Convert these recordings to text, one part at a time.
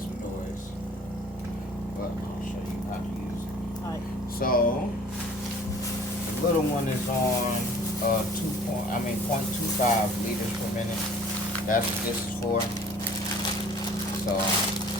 make some noise, but I'll show you how to use it. Alright. So the little one is on 0.25 liters per minute. That's what this is for. So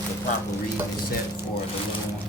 the proper read is set for the little one,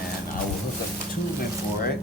and I will hook up the tubing for it.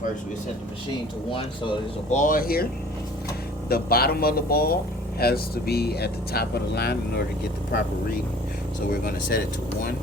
First, we set the machine to 1. So there's a ball here. The bottom of the ball has to be at the top of the line in order to get the proper read. So we're going to set it to 1.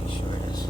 Make sure that's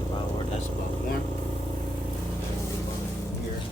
about where that's about 1. And what we're going to do here,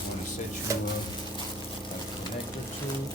I'm going to set you up a connector tube.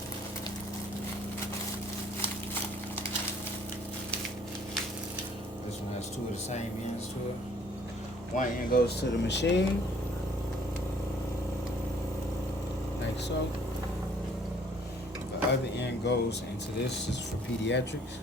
This one has 2 of the same ends to it. One end goes to the machine, like so. The other end goes into this. This is for pediatrics.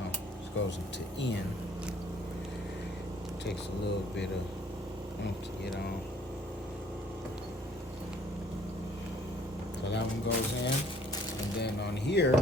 No, this goes into N. It takes a little bit of to get on. So that one goes in, and then on here,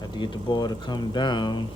have to get the ball to come down.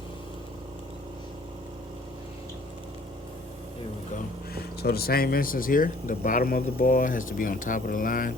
There we go. So the same instance here, the bottom of the ball has to be on top of the line.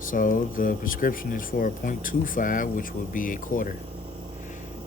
So the prescription is for a 0.25, which would be a quarter.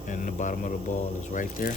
And the bottom of the ball is right there.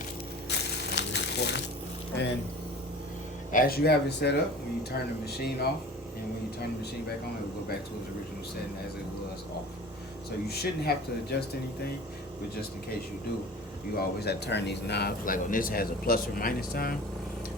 And as you have it set up, when you turn the machine off, and when you turn the machine back on, it will go back to its original setting as it was off. So you shouldn't have to adjust anything, but just in case you do, you always have to turn these knobs. Like on this has a plus or minus sign.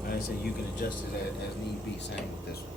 Like I said, you can adjust it as need be. Same with this one.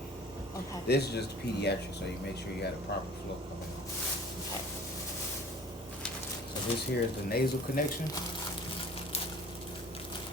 Okay. This is just pediatric, so you make sure you have the proper flow coming on. Okay. So this here is the nasal connection.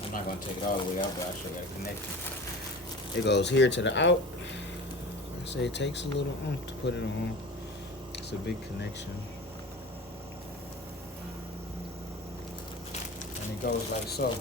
I'm not going to take it all the way out, but I'll show you how to connect it. It goes here to the out. I say it takes a little to put it on. It's a big connection. And it goes like so.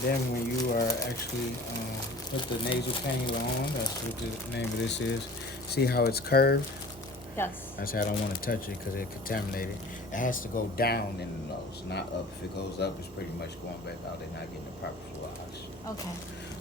Then when you are actually put the nasal cannula on, that's what the name of this is. See how it's curved? Yes. That's how I don't want to touch it because it contaminated. It has to go down in the nose, not up. If it goes up, it's pretty much going back out. They're not getting the proper flow of oxygen. Okay.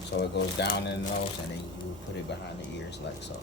So it goes down in the nose, and then you put it behind the ears like so.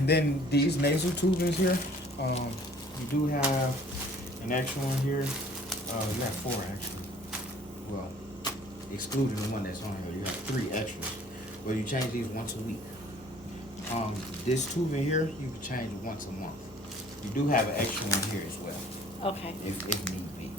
Then these nasal tubings here, you do have an extra one here. You have 4 actually. Well, excluding the one that's on here, you have 3 extras. Well, you change these once a week. This tubing here, you can change it once a month. You do have an extra one here as well, Okay. if need be.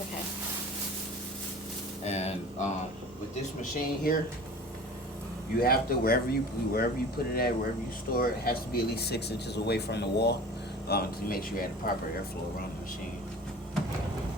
Okay. And with this machine here, you have to wherever you put it at, wherever you store it, has to be at least 6 inches away from the wall to make sure you have the proper airflow around the machine.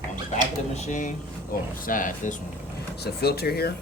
On the back of the machine, or side, this one, it's a filter here.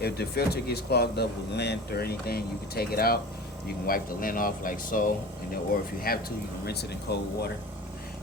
If the filter gets clogged up with lint or anything, you can take it out. You can wipe the lint off like so, and then, or if you have to, you can rinse it in cold water.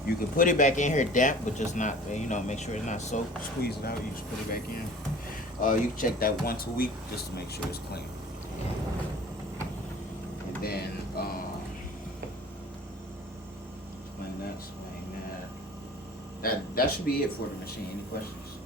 You can put it back in here damp, but just not, make sure it's not soaked. Squeeze it out, you just put it back in. You can check that once a week just to make sure it's clean. And then, explain that. That should be it for the machine. Any questions?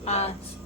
The lights.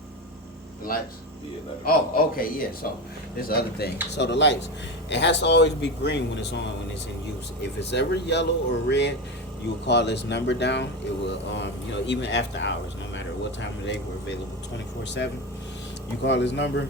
The lights? Yeah, Oh, okay, yeah. So this is the other thing. So the lights, it has to always be green when it's on, when it's in use. If it's ever yellow or red, you will call this number down. It will, even after hours, no matter what time of day, we're available 24/7. You call this number.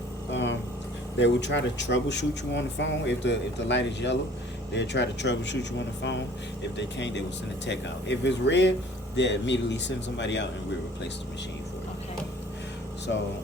They will try to troubleshoot you on the phone. If the light is yellow, they'll try to troubleshoot you on the phone. If they can't, they will send a tech out. If it's red, they'll immediately send somebody out and we'll replace the machine for you. Okay. So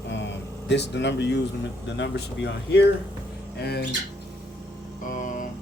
this is the number used. The number should be on here, and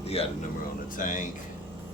You got a number on the tank.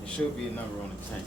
it should be a number on the tank.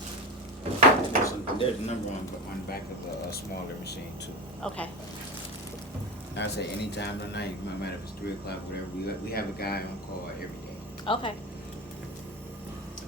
There's a number on the back of the smaller machine too. Okay. I say any time of the night, no matter if it's 3 o'clock, whatever. We have a guy on call every day. Okay.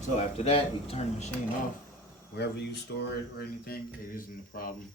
So after that, you turn the machine off. Wherever you store it or anything, it isn't a problem.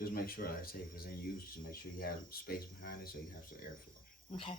Just make sure, like I say, if it's in use, just make sure you have space behind it so you have some airflow. Okay.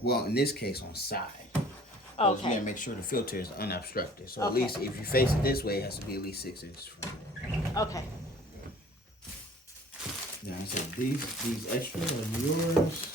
Well, in this case, on side. Because you Okay. gotta make sure the filter is unobstructed. So at Okay. least if you face it this way, it has to be at least 6 inches from there. Okay. Now I said these extras are yours.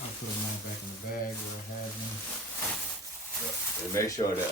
I'll put them right back in the bag where I have them. And make sure the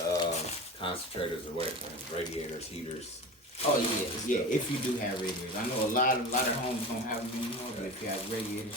concentrators are away from radiators, heaters. Oh yeah. If you do have radiators, I know a lot of homes don't have them anymore. But if you have radiators,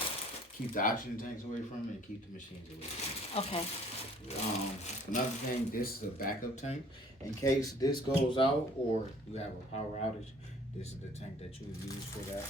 keep the oxygen tanks away from it and keep the machines away from Okay. it. Another thing, this is a backup tank in case this goes out or you have a power outage. This is the tank that you would use for that.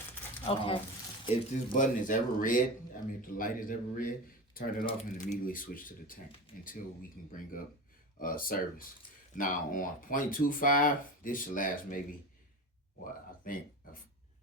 Okay. If this button is ever red, if the light is ever red, turn it off and immediately switch to the tank until we can bring up service. Now on 0.25, this should last maybe,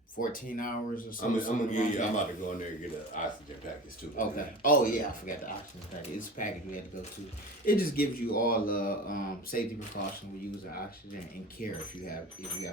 14 hours or something. I'm about to go in there and get an oxygen package too. Okay. Oh yeah, I forgot the oxygen package. It's a package we had to go to. It just gives you all the safety precautions we use the oxygen and care if you have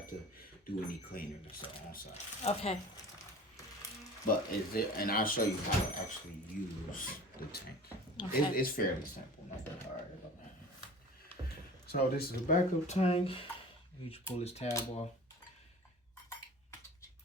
to do any cleaning or so on site. Okay. But and I'll show you how to actually use the tank. Okay. It's fairly simple, not that hard. So this is the backup tank. You just pull this tab off.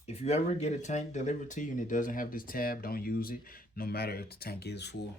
If you ever get a tank delivered to you and it doesn't have this tab, don't use it. No matter if the tank is full,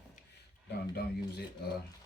don't use it.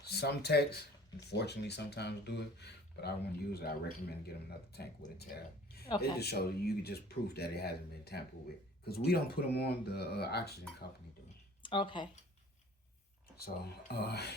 Some techs, unfortunately, sometimes do it, but I wouldn't use it. I recommend getting another tank with a tab. Okay. It just shows you just proof that it hasn't been tampered with. Because we don't put them on, the oxygen company do. Okay. So,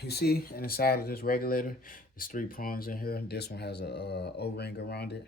you see, in the side of this regulator, there's 3 prongs in here. This one has a O-ring around it.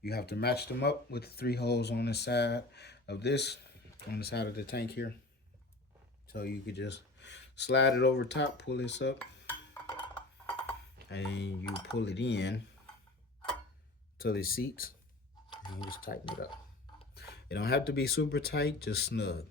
You have to match them up with the 3 holes on the side of this, on the side of the tank here. So you could just slide it over top, pull this up, and you pull it in till it seats, and you just tighten it up. It don't have to be super tight, just snug.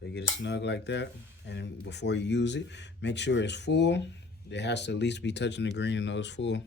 So you get it snug like that, and before you use it, make sure it's full. It has to at least be touching the green and know it's full.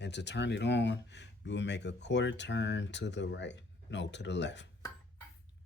And to turn it on, you will make a quarter turn to the right, no, to the left,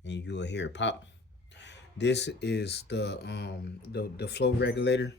and you will hear it pop. This is the flow regulator.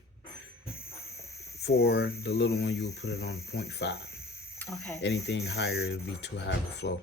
For the little one, you will put it on 0.5. Okay. Anything higher, it'll be too high of a flow,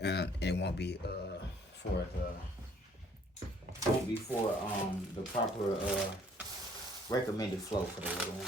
and it won't be for the proper recommended flow for the little one.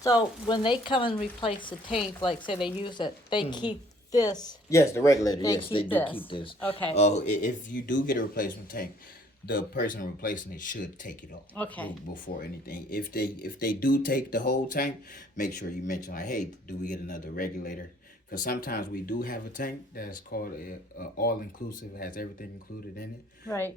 So when they come and replace the tank, like say they use it, they keep this. Yes, the regulator. They Yes, they keep do this. keep this. Okay. Oh, if you do get a replacement tank, the person replacing it should take it off. Okay. Before anything, if they do take the whole tank, make sure you mention like, hey, do we get another regulator? Because sometimes we do have a tank that's called a all inclusive, has everything included in it. Right.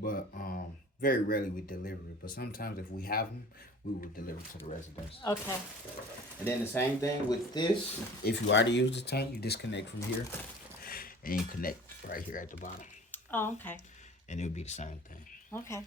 But very rarely we deliver it. But sometimes if we have them, we will deliver to the residents. Okay. And then the same thing with this. If you already use the tank, you disconnect from here, and you connect right here at the bottom, Oh, okay. and it would be the same thing. Okay.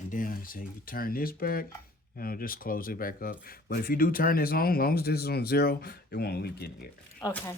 And then so you turn this back, just close it back up. But if you do turn this on, as long as this is on 0, it won't leak in here. Okay.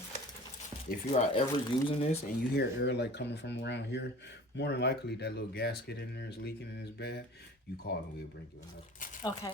If you are ever using this and you hear air like coming from around here, more than likely that little gasket in there is leaking and it's bad. You call and we'll bring you another. Okay.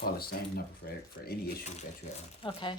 Call the same number for any issues that you have. Okay.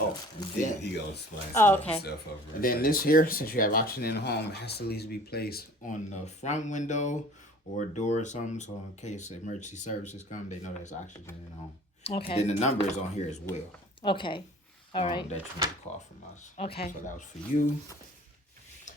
Oh, and then He gonna explain Oh, some okay. stuff over. And then this here, since you have oxygen in the home, it has to at least be placed on the front window or a door or something, so in case emergency services come, they know there's oxygen in the home. Okay. Then the number is on here as well. Okay. All right. That you need to call from us. Okay. So that was for you.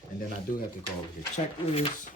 And then I do have to go over the checklist.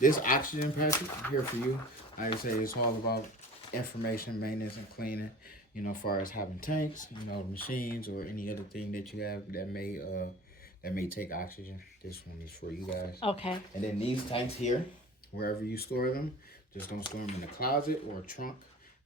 This oxygen package here for you, like I say, it's all about information, maintenance, and cleaning. As far as having tanks, machines, or any other thing that you have that may take oxygen. This one is for you guys. Okay. And then these tanks here, wherever you store them, just don't store them in a closet or a trunk.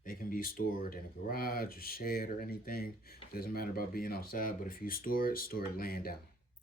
They can be stored in a garage, a shed, or anything. Doesn't matter about being outside, but if you store it laying down.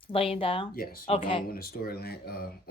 Laying down? Yes. You Okay. don't want to store it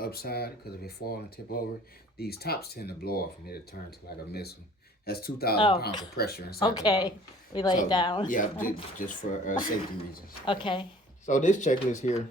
upside, because if it fall and tip over, these tops tend to blow off and it'll turn to like a missile. That's 2,000 pounds of pressure inside. Okay. We lay it down. Yeah, just for safety reasons. Okay. So this checklist here,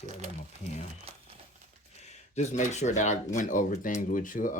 see, I got my pen. Just make sure that I went over things with you.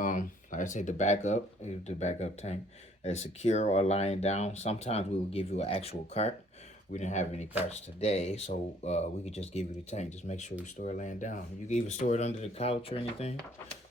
Like I said, the backup tank is secure or lying down. Sometimes we will give you an actual cart. We didn't have any carts today, so we could just give you the tank. Just make sure you store it laying down. You can even store it under the couch or anything.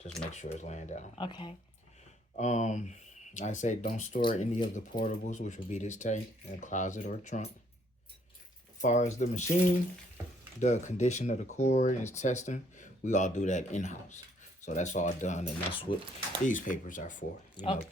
Just make sure it's laying down. Okay. I say don't store any of the portables, which will be this tank, in a closet or a trunk. As far as the machine, the condition of the cord and its testing, we all do that in-house. So that's all done, and that's what these papers are for,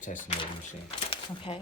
testing the machine. Okay.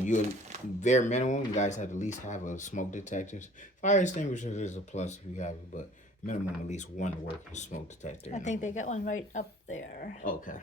You very minimum, you guys have to at least have a smoke detectors. Fire extinguishers is a plus if you have it, but minimum at least one working smoke detector. I think they got one right up there. Okay.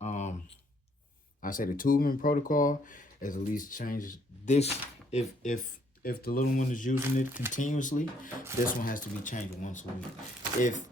I say the tubing protocol is at least change this if the little one is using it continuously, this one has to be changed once a week.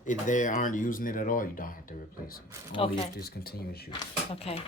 If they aren't using it at all, you don't have to replace it. Only if there's continuous use. Okay.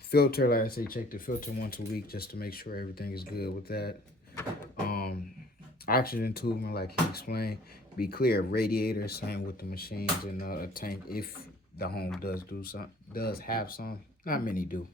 Filter, like I say, check the filter once a week just to make sure everything is good with that. Oxygen tubing, like he explained, be clear. Radiator, same with the machines and a tank. If the home does have some, not many do.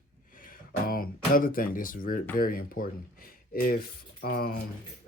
Another thing, this is very, very important. If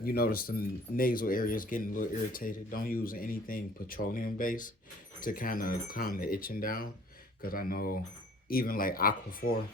you notice the nasal area is getting a little irritated, don't use anything petroleum based to kind of calm the itching down. Because I know even like Aquaphor,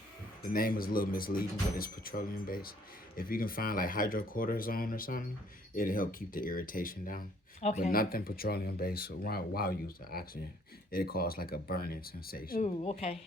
the name is a little misleading, but it's petroleum based. If you can find like hydrocortisone or something, it'll help keep the irritation down. Okay. But nothing petroleum based while using oxygen. It'll cause like a burning sensation. Ooh, okay.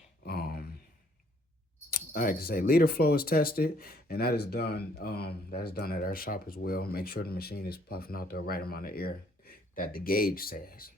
I like to say leader flow is tested, and that is done. That's done at our shop as well. Make sure the machine is puffing out the right amount of air that the gauge says.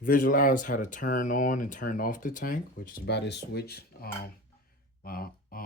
Visualize how to turn on and turn off the tank, which is by this switch.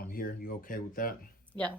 Here, you okay with that? Yeah.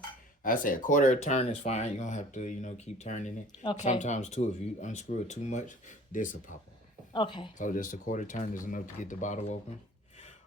I say a quarter of a turn is fine. You don't have to, keep turning it. Okay. Sometimes too, if you unscrew it too much, this will pop off. Okay. So just a quarter turn is enough to get the bottle open.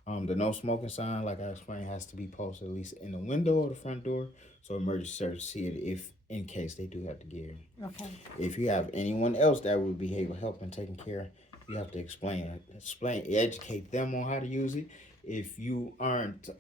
The no smoking sign, like I explained, has to be posted at least in the window or the front door, so emergency service see it if in case they do have to get in. Okay. If you have anyone else that would be able to help and taking care, you have to explain, educate them on how to use it. If you aren't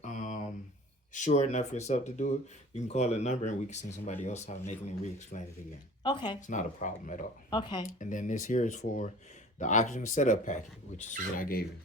sure enough yourself to do it, you can call a number and we can send somebody else out and they can re-explain it again. Okay. It's not a problem at all. Okay. And then this here is for the oxygen setup packet, which is what I gave you.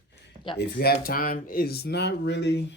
Yep. If you have time, it's not really,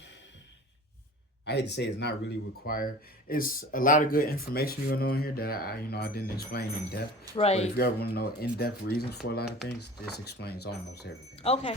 I hate to say it's not really required. It's a lot of good information you'll know in here that I didn't explain in depth. Right. But if you ever want to know in-depth reasons for a lot of things, this explains almost everything. Okay.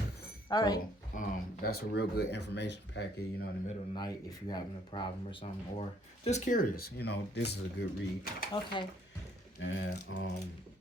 All right. So, that's a real good information packet, in the middle of the night if you're having a problem or something, or just curious, this is a good read. Okay. And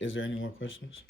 is there any more questions?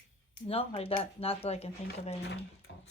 No, not that I can think of any.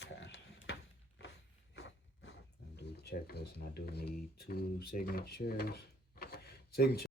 Okay. I do the checklist and I do need 2 signatures.